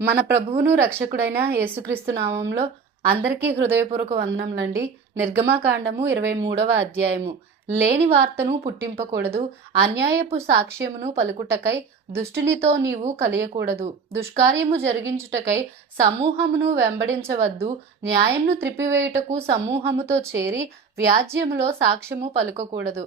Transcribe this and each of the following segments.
మన ప్రభువును రక్షకుడైన యేసుక్రీస్తు నామంలో అందరికీ హృదయపూర్వక వందనములండి. నిర్గమకాండము 23వ అధ్యాయము. లేని వార్తను పుట్టింపకూడదు, అన్యాయపు సాక్ష్యమును పలుకుటకై దుష్టునితో నీవు కలియకూడదు, దుష్కార్యము జరిగించుటకై సమూహమును వెంబడించవద్దు, న్యాయమును త్రిప్పివేయుటకు సమూహముతో చేరి వ్యాజ్యములో సాక్ష్యము పలుకకూడదు.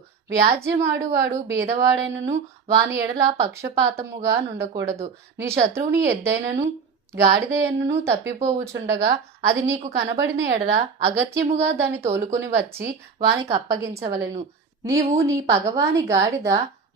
వ్యాజ్యమాడువాడు బీదవాడైనను వాని ఎడల పక్షపాతముగా నుండకూడదు. నీ శత్రువుని ఎద్దైనను గాడిదయన్నను తప్పిపోవుచుండగా అది నీకు కనబడిన ఎడల అగత్యముగా దాన్ని తోలుకొని వచ్చి వానికి అప్పగించవలెను. నీవు నీ పగవాని గాడిద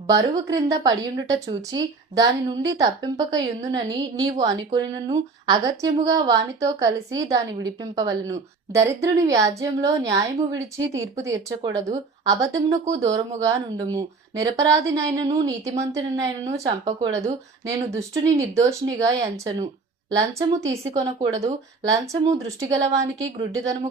బరువు క్రింద పడియుండుట చూచి దాని నుండి తప్పింపక యుందునని నీవు అనుకొనినను అగత్యముగా వానితో కలిసి దాని విడిపింపవలను. దరిద్రుని వ్యాజ్యంలో న్యాయము విడిచి తీర్పు తీర్చకూడదు, అబద్ధమునకు దూరముగా నుండుము. నిరపరాధినైనను నీతిమంతునినైనను చంపకూడదు, నేను దుష్టుని నిర్దోషినిగా ఎంచను. లంచము తీసుకొనకూడదు, లంచము దృష్టిగలవానికి గ్రుడ్డితనము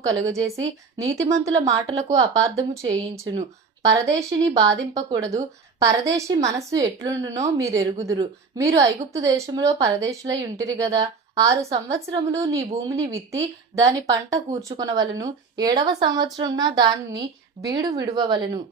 కలుగజేసి నీతిమంతుల మాటలకు అపార్థము చేయించును. పరదేశిని బాధింపకూడదు, పరదేశి మనస్సు ఎట్లుండునో మీరెరుగుదురు. మీరు ఐగుప్తు దేశములో పరదేశులై ఉంటిరి గదా. 6 సంవత్సరములు నీ భూమిని విత్తి దాని పంట కూర్చుకొనవలను. 7వ సంవత్సరంన దానిని బీడు విడువవలను.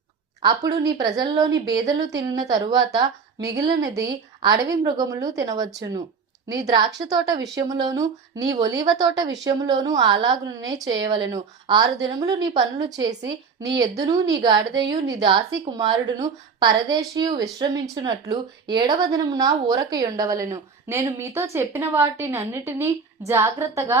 అప్పుడు నీ ప్రజల్లోని బేదలు తినిన తరువాత మిగిలినది అడవి మృగములు తినవచ్చును. నీ ద్రాక్ష తోట విషయములోను నీ ఒలీవ తోట విషయములోను అలాగునే చేయవలెను. 6 దినములు నీ పనులు చేసి నీ ఎద్దును నీ గాడిదయు నీ దాసి కుమారుడును పరదేశియు విశ్రమించున్నట్లు 7వ దినమున ఊరకయుండవలెను. నేను మీతో చెప్పిన వాటినన్నిటినీ జాగ్రత్తగా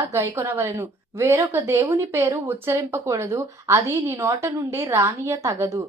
గైకొనవలెను. వేరొక దేవుని పేరు ఉచ్చరింపకూడదు, అది నీ నోట నుండి రానియ తగదు.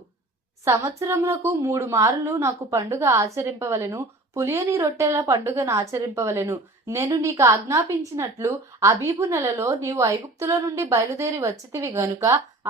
సంవత్సరములకు 3 మారులు నాకు పండుగ ఆచరింపవలెను. పులియని రొట్టెల పండుగను ఆచరింపవలెను. నేను నీకు ఆజ్ఞాపించినట్లు అబీబు నెలలో నీవు ఐగుప్తులో నుండి బయలుదేరి వచ్చితివి గనుక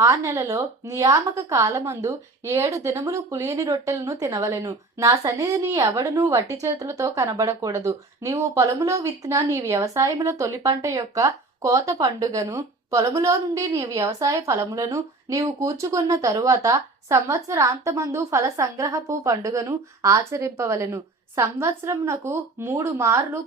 ఆ నెలలో నియామక కాలమందు 7 దినములు పులియని రొట్టెలను తినవలెను. నా సన్నిధిని ఎవడునూ వట్టి చేతులతో కనబడకూడదు. నీవు పొలములో విత్తిన నీ వ్యవసాయముల తొలి పంట యొక్క కోత పండుగను, పొలములో నుండి నీ వ్యవసాయ ఫలములను నీవు కూర్చుకున్న తరువాత సంవత్సరాంతమందు ఫల సంగ్రహపు పండుగను ఆచరింపవలెను. సంవత్సరమునకు 3 మార్లు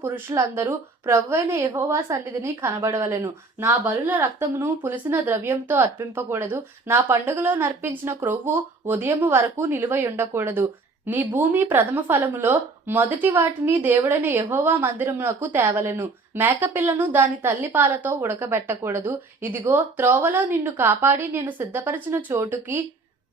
పురుషులందరూ ప్రభువైన యెహోవా సన్నిధిని కనబడవలెను. నా బలుల రక్తమును పులిసిన ద్రవ్యంతో అర్పింపకూడదు. నా పండుగలో నర్పించిన క్రొవ్వు ఉదయము వరకు నిలువై ఉండకూడదు. నీ భూమి ప్రథమ ఫలములో మొదటి వాటిని దేవుడైన యెహోవా మందిరమునకు తేవలెను. మేకపిల్లను దాని తల్లి పాలతో ఉడకబెట్టకూడదు. ఇదిగో, త్రోవలో నిన్ను కాపాడి నేను సిద్ధపరిచిన చోటుకి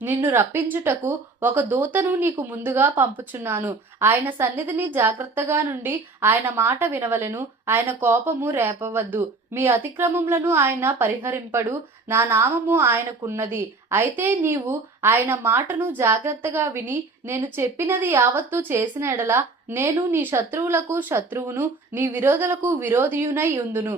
నిన్ను రప్పించుటకు ఒక దూతను నీకు ముందుగా పంపుచున్నాను. ఆయన సన్నిధిని జాగ్రత్తగా నుండి ఆయన మాట వినవలెను. ఆయన కోపము రేపవద్దు. మీ అతిక్రమములను ఆయన పరిహరింపడు. నా నామము ఆయనకున్నది. అయితే నీవు ఆయన మాటను జాగ్రత్తగా విని నేను చెప్పినది యావత్తు చేసిన ఎడల నేను నీ శత్రువులకు శత్రువును, నీ విరోధులకు విరోధియునై ఉందును.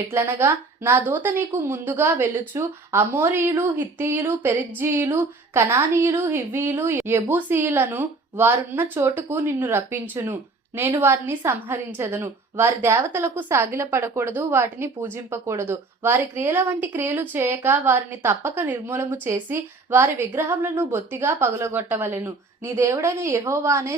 ఎట్లనగా నా దూత నీకు ముందుగా వెళ్ళుచు అమోరీయులు, హిత్తీయులు, పెరిజ్జీయులు, కనానీయులు, హివ్వీయులు, యెబూసీయులను వారున్న చోటుకు నిన్ను రప్పించును. నేను వారిని సంహరించెదను. వారి దేవతలకు సాగిలపడకూడదు, వాటిని పూజింపకూడదు. వారి క్రియల వంటి క్రియలు చేయక వారిని తప్పక నిర్మూలము చేసి వారి విగ్రహములను బొత్తిగా పగులగొట్టవలెను. నీ దేవుడైన యెహోవానే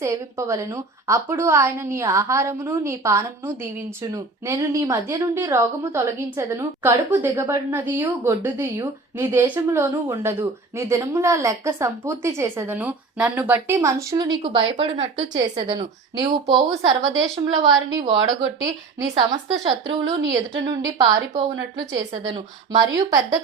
సేవింపవలెను. అప్పుడు ఆయన నీ ఆహారమును నీ పానమును దీవించును. నేను నీ మధ్య నుండి రోగము తొలగించెదను. కడుపు దిగబడినదియు గొడ్డుదియు నీ దేశములోనూ ఉండదు. నీ దినముల లెక్క సంపూర్తి చేసేదను. నన్ను బట్టి మనుషులు నీకు భయపడునట్టు చేసేదను. నీవు పోవు సర్వదేశముల వారిని ఓడగొట్టి నీ సమస్త శత్రువులు నీ ఎదుట నుండి పారిపోవునట్లు చేసేదను. మరియు పెద్ద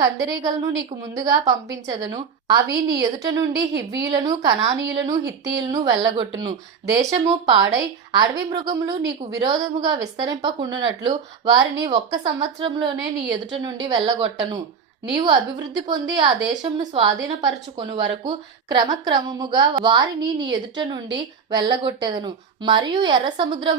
కందిరీగలను నీకు ముందుగా పంపించెదను. అవి నీ ఎదుట నుండి హివ్వీయులను, కనానీయులను, హిత్తీయులను వెళ్ళగొట్టును. దేశము పాడై అడవి మృగములు నీకు విరోధముగా విస్తరింపకుండునట్లు వారిని 1 సంవత్సరంలోనే నీ ఎదుట నుండి వెళ్ళగొట్టను. నీవు అభివృద్ధి పొంది ఆ దేశంను స్వాధీనపరచుకొని వరకు క్రమక్రమముగా వారిని నీ ఎదుట నుండి వెళ్ళగొట్టెదను. మరియు ఎర్ర సముద్రం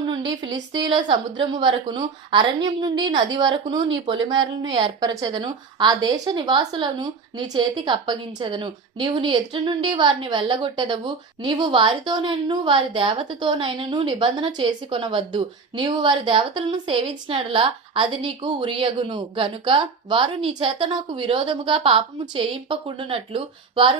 నుండి ఫిలిస్తీయుల సముద్రము వరకును, అరణ్యం నుండి నది వరకును నీ పొలిమేరలను ఏర్పరచెదను. ఆ దేశ నివాసులను నీ చేతికి అప్పగించెదను. నీవు నీ ఎదుట నుండి వారిని వెళ్ళగొట్టెదవు. నీవు వారితోనైనను వారి దేవతతోనైనను నిబంధన చేసుకొనవద్దు. నీవు వారి దేవతలను సేవించినట్లా అది నీకు ఉరియగును గనుక వారు నీ చేత నాకు విరోధముగా పాపము చేయింపకుండునట్లు వారు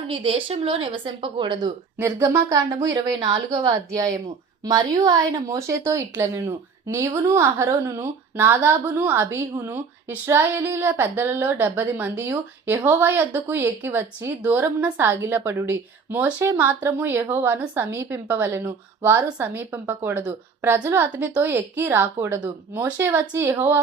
నీ దేశంలో నివసింపకూడదు. నిర్గమకాండము 24వ అధ్యాయము. మరియు ఆయన మోషేతో ఇట్లనెను, నీవును అహరోనును నాదాబును అబీహును ఇశ్రాయేలీల పెద్దలలో 70 మందియు యెహోవా యొద్దకు ఎక్కి వచ్చి దూరమున సాగిలపడుడి. మోషే మాత్రము యెహోవాను సమీపింపవలెను, వారు సమీపింపకూడదు. ప్రజలు అతనితో ఎక్కి రాకూడదు. మోషే వచ్చి యెహోవా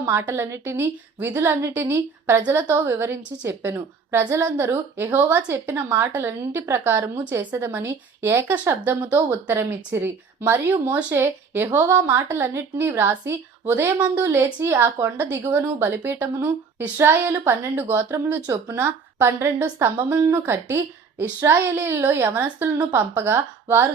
మాటలన్నిటినీ విధులన్నిటినీ ప్రజలతో వివరించి చెప్పెను. ప్రజలందరూ యెహోవా చెప్పిన మాటలన్నింటి ప్రకారము చేసేదమని ఏక శబ్దముతో ఉత్తరమిచ్చిరి. మరియు మోషే యెహోవా మాటలన్నిటినీ వ్రాసి ఉదయమందు లేచి ఆ కొండ దిగువను బలిపీఠమును ఇశ్రాయేలు 12 గోత్రములు చొప్పున 12 స్తంభములను కట్టి ఇశ్రాయేలీలలో యవనస్తులను పంపగా వారు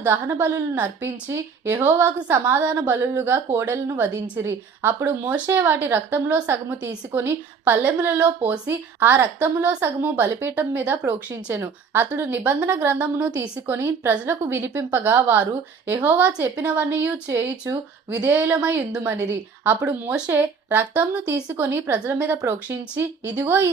దహన బలులను నర్పించి యెహోవాకు సమాధాన బలులుగా కోడెలను వధించిరి. అప్పుడు మోషే వాటి రక్తంలో సగము తీసుకొని పల్లెములలో పోసి ఆ రక్తములో సగము బలిపీఠం మీద ప్రోక్షించెను. అతడు నిబంధన గ్రంథమును తీసుకొని ప్రజలకు వినిపింపగా వారు యెహోవా చెప్పినవన్నీ చేయుచు విధేయులమై ఉందుమనిరి. అప్పుడు మోషే రక్తంను తీసుకొని ప్రజల మీద ప్రోక్షించి, ఇదిగో ఈ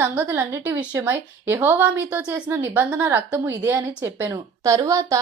సంగతులన్నిటి విషయమై యెహోవా మీతో చేసిన నిబంధన రక్తము ఇదే అని చెప్పెను. తరువాత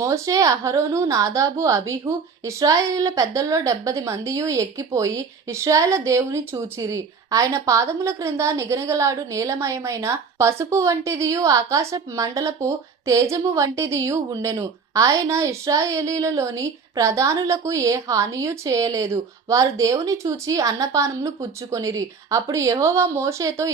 మోషే అహరోను నాదాబు అబీహు ఇశ్రాయేలీల పెద్దల్లో 70 మందియు ఎక్కిపోయి ఇశ్రాయేలు దేవుని చూచిరి. ఆయన పాదముల క్రింద నిగనిగలాడు నీలమయమైన పసుపు వంటిదియు ఆకాశ మండలపు తేజము వంటిదియు ఉండెను. ఆయన ఇశ్రాయేలీలలోని ప్రధానులకు ఏ హానియు చేయలేదు. వారు దేవుని చూచి అన్నపానములు పుచ్చుకొనిరి. అప్పుడు యెహోవా మోషేతో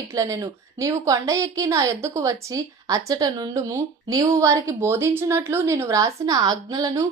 ఇట్లనెను, నీవు కొండ ఎక్కి నా యొద్దకు వచ్చి అచ్చట నుండుము. నీవు వారికి బోధించినట్లు నేను వ్రాసిన ఆజ్ఞలను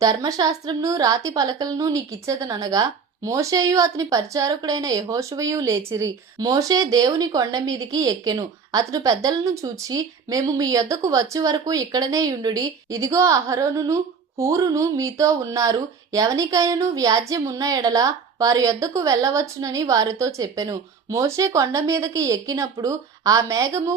ధర్మశాస్త్రమును రాతి పలకలను నీకిచ్చేదనగా మోషేయు అతని పరిచారకుడైన యెహోషువయు లేచిరి. మోషే దేవుని కొండ మీదికి ఎక్కెను. అతడు పెద్దలను చూచి, మేము మీ యొద్దకు వచ్చి వరకు ఇక్కడనే యుండుడి. ఇదిగో అహరోనును హూరును మీతో ఉన్నారు. ఎవనికైనను వ్యాజ్యం ఉన్న ఎడల వారి యొద్దకు వెళ్ళవచ్చునని వారితో చెప్పెను. మోషే కొండ మీదకి ఎక్కినప్పుడు ఆ మేఘము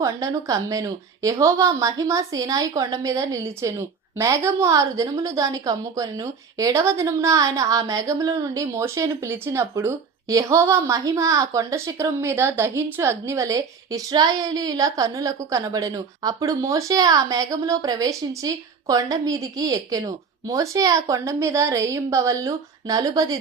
కొండను కమ్మెను. యెహోవా మహిమ సీనాయి కొండ మీద నిలిచెను. మేఘము 6 దినములు దాని కమ్ముకొనెను. 7వ దినమున ఆయన ఆ మేఘములో నుండి మోషేను పిలిచినప్పుడు యెహోవా మహిమ ఆ కొండ శిఖరం మీద దహించు అగ్నివలె ఇశ్రాయేలీయుల కన్నులకు కనబడెను. అప్పుడు మోషే ఆ మేఘములో ప్రవేశించి కొండ మీదికి ఎక్కెను. మోషే ఆ కొండ మీద రేయింబవళ్ళు 40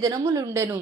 దినములుండెను.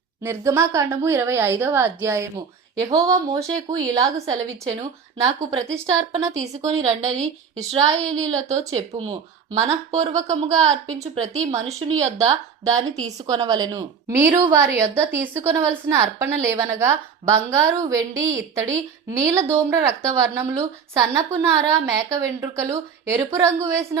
నిర్గమాకాండము 25వ అధ్యాయము. యెహోవా మోషేకు ఇలాగు సెలవిచ్చెను, నాకు ప్రతిష్టార్పణ తీసుకొని రండని ఇశ్రాయేలీలతో చెప్పుము. మనఃపూర్వకముగా అర్పించు ప్రతి మనుషుని యొద్ద దాన్ని తీసుకొనవలెను. మీరు వారి యొద్ద తీసుకొనవలసిన అర్పణ లేవనగా బంగారు, వెండి, ఇత్తడి, నీల ధూమ్ర రక్తవర్ణములు, సన్నపు నార, మేక వెంట్రుకలు, ఎరుపు రంగు వేసిన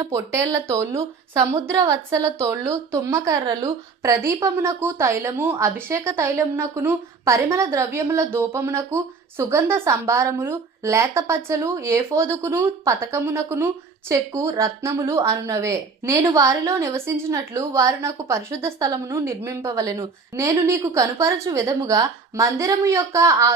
పొట్టేళ్ల తోళ్లు, సముద్ర వత్సల తోళ్లు, తుమ్మకర్రలు, ప్రదీపమునకు తైలము, అభిషేక తైలమునకును పరిమళ ద్రవ్యముల ధూపమునకు, సుగంధ సంభారములు, లేతపచ్చలు, ఏఫోదుకును పతకమునకును చెక్కు రత్నములు అనునవే. నేను వారిలో నివసించినట్లు వారు నాకు పరిశుద్ధ స్థలమును నిర్మింపవలెను. నేను నీకు కనుపరచు విధముగా మందిరము యొక్క ఆ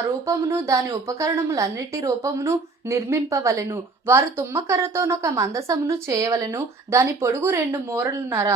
రూపమును దాని ఉపకరణములన్నిటి రూపమును నిర్మింపవలెను. వారు తుమ్మకర్రతోనొక మందసమును చేయవలెను. దాని పొడుగు 2 మూరలున్నర,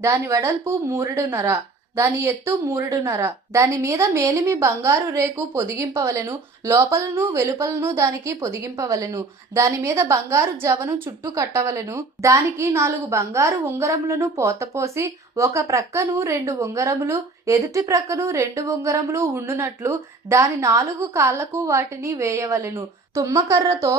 దాని వెడల్పు 3.5, దాని ఎత్తు 3.5. దాని మీద మేలిమి బంగారు రేకు పొదిగింపవలెను. లోపలను వెలుపలను దానికి పొదిగింపవలెను. దాని మీద బంగారు జవను చుట్టూ కట్టవలెను. దానికి 4 బంగారు ఉంగరములను పోతపోసి ఒక ప్రక్కను 2 ఉంగరములు, ఎదుటి ప్రక్కను 2 ఉంగరములు ఉండునట్లు దాని 4 కాళ్లకు వాటిని వేయవలెను. తుమ్మకర్రతో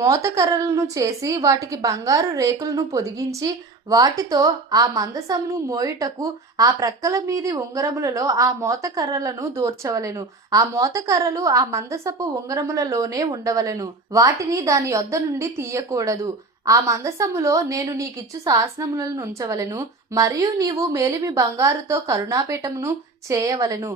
మోతకర్రలను చేసి వాటికి బంగారు రేకులను పొదిగించి వాటితో ఆ మందసమును మోయుటకు ఆ ప్రక్కల మీది ఉంగరములలో ఆ మోతకర్రలను దూర్చవలెను. ఆ మోతకర్రలు ఆ మందసపు ఉంగరములలోనే ఉండవలెను. వాటిని దాని యొద్ద నుండి తీయకూడదు. ఆ మందసములో నేను నీకిచ్చు శాసనములను ఉంచవలెను. మరియు నీవు మేలిమి బంగారుతో కరుణాపీఠమును చేయవలెను.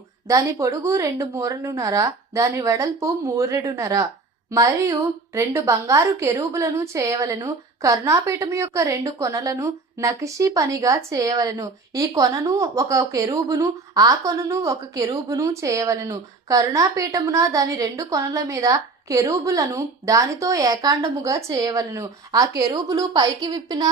దాని పొడుగు 2 మూరలున్నర, దాని వెడల్పు 3.5. మరియు 2 బంగారు కెరూబులను చేయవలెను. కరుణాపీఠము యొక్క 2 కొనలను నకిషీ పనిగా చేయవలెను. ఈ కొనను ఒక కెరూబును, ఆ కొనను ఒక కెరూబును చేయవలెను. కరుణాపీఠమున దాని 2 కొనల మీద కెరూబులను దానితో ఏకాండముగా చేయవలెను. ఆ కెరూబులు పైకి విప్పిన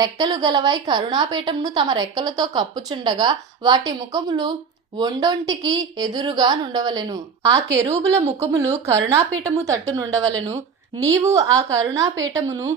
రెక్కలు గలవై కరుణాపీఠమును తమ రెక్కలతో కప్పుచుండగా వాటి ముఖములు ఒండొంటికి ఎదురుగా నుండవలెను. ఆ కెరూబుల ముఖములు కరుణాపీఠము తట్టు నుండవలెను. నీవు ఆ కరుణాపీఠమును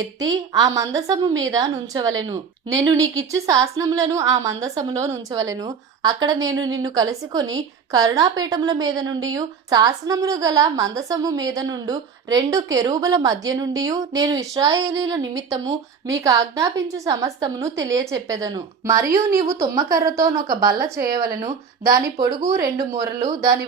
ఎత్తి ఆ మందసము మీద నుంచవలెను. నేను నీకిచ్చు శాసనములను ఆ మందసములో నుంచవలెను. అక్కడ నేను నిన్ను కలుసుకొని కరుణాపీఠముల మీద నుండి శాసనములు గల మందసము మీద నుండి 2 కెరూబుల మధ్య నుండి నేను ఇశ్రాయేలీల నిమిత్తము మీకు ఆజ్ఞాపించు సమస్తమును తెలియచెప్పెదను. మరియు నీవు తుమ్మకర్రతో ఒక బల్ల చేయవలెను. దాని పొడుగు 2 మూరలు, దాని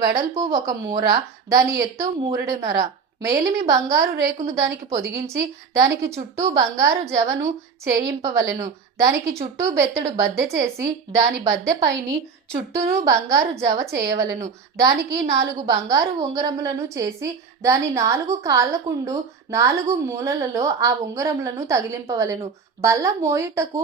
వెడల్పు 1 మూర, దాని ఎత్తు 3.5. మేలిమి బంగారు రేకును దానికి పొదిగించి దానికి చుట్టూ బంగారు జవను చేయింపవలెను. దానికి చుట్టూ బెత్తెడు బద్దె చేసి దాని బద్దె పైని చుట్టూను బంగారు జవ చేయవలెను. దానికి 4 బంగారు ఉంగరములను చేసి దాని 4 కాళ్ళకుండు 4 మూలలలో ఆ ఉంగరములను తగిలింపవలెను. బల్ల మోయుటకు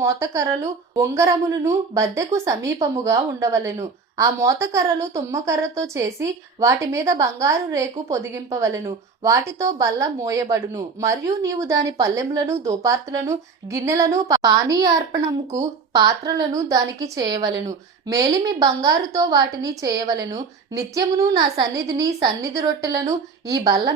మోతకర్రలు ఉంగరములను బద్దెకు సమీపముగా ఉండవలెను. ఆ మోతకర్రలు తుమ్మకర్రతో చేసి వాటి మీద బంగారు రేకు పొదిగింపవలెను. వాటితో బల్ల మోయబడును. మరియు నీవు దాని పల్లెములను, ధూపార్తులను, గిన్నెలను, పానీయార్పణముకు పాత్రలను దానికి చేయవలెను. మేలిమి బంగారుతో వాటిని చేయవలెను. నిత్యమును నా సన్నిధి రొట్టెలను ఈ బల్ల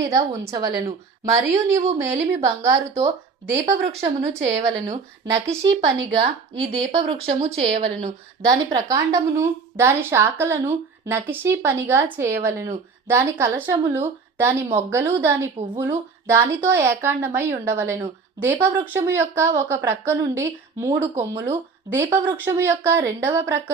మీద ఉంచవలెను. మరియు నీవు మేలిమి బంగారుతో దీపవృక్షమును చేయవలెను. నకిషీ పనిగా ఈ దీపవృక్షము చేయవలెను. దాని ప్రకాండమును దాని శాఖలను నకిషీ పనిగా చేయవలెను. దాని కలశములు, దాని మొగ్గలు, దాని పువ్వులు దానితో ఏకాండమై ఉండవలెను. దీపవృక్షము యొక్క ఒక ప్రక్క నుండి 3 కొమ్ములు, దీపవృక్షము యొక్క 2వ ప్రక్క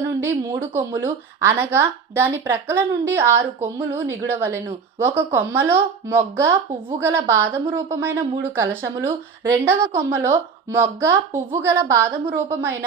నుండి 3 కొమ్ములు, అనగా దాని ప్రక్కల నుండి 6 కొమ్ములు నిగుడవలెను. ఒక కొమ్మలో మొగ్గ పువ్వు గల బాదము రూపమైన 3 కలశములు, 2వ కొమ్మలో మొగ్గ పువ్వు గల బాదము రూపమైన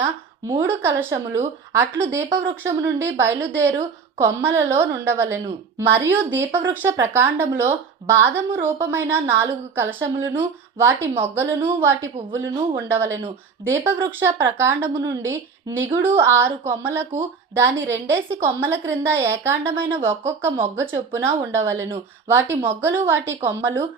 3 కలశములు అట్లు దీపవృక్షము నుండి బయలుదేరు కొమ్మలలో నుండవలెను. మరియు దీపవృక్ష ప్రకాండములో బాదము రూపమైన 4 కలశములను, వాటి మొగ్గలను, వాటి పువ్వులను ఉండవలెను. దీపవృక్ష ప్రకాండము నుండి నిగుడు 6 కొమ్మలకు దాని 2 కొమ్మల క్రింద ఏకాండమైన ఒక్కొక్క మొగ్గ చొప్పున ఉండవలెను. వాటి మొగ్గలు, వాటి కొమ్మలు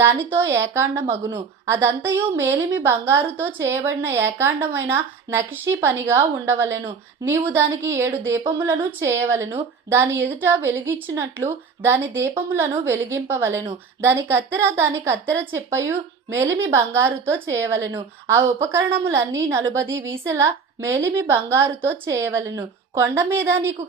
దానితో ఏకాండమగును. అదంతయు మేలిమి బంగారుతో చేయబడిన ఏకాండమైన నకిషీ పనిగా ఉండవలెను. నీవు దానికి 7 దీపములను చేయవలెను. దాని ఎదుట వెలిగించినట్లు దాని దీపములను వెలిగింపవలెను. దాని కత్తెర చెప్పయు మేలిమి బంగారుతో చేయవలెను. ఆ ఉపకరణములన్నీ 40 వీసెల మేలిమి బంగారుతో చేయవలెను. కొండ మీద నీకు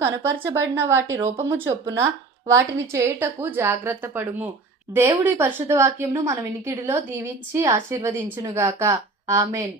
కనుపరచబడిన వాటి రూపము చొప్పున వాటిని చేయుటకు జాగ్రత్త పడుము. దేవుడి పరిశుద్ధ వాక్యంను మన వినికిడిలో దీవించి ఆశీర్వదించునుగాక. Amen.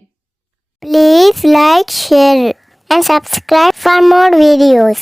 Please like, share and subscribe for more videos.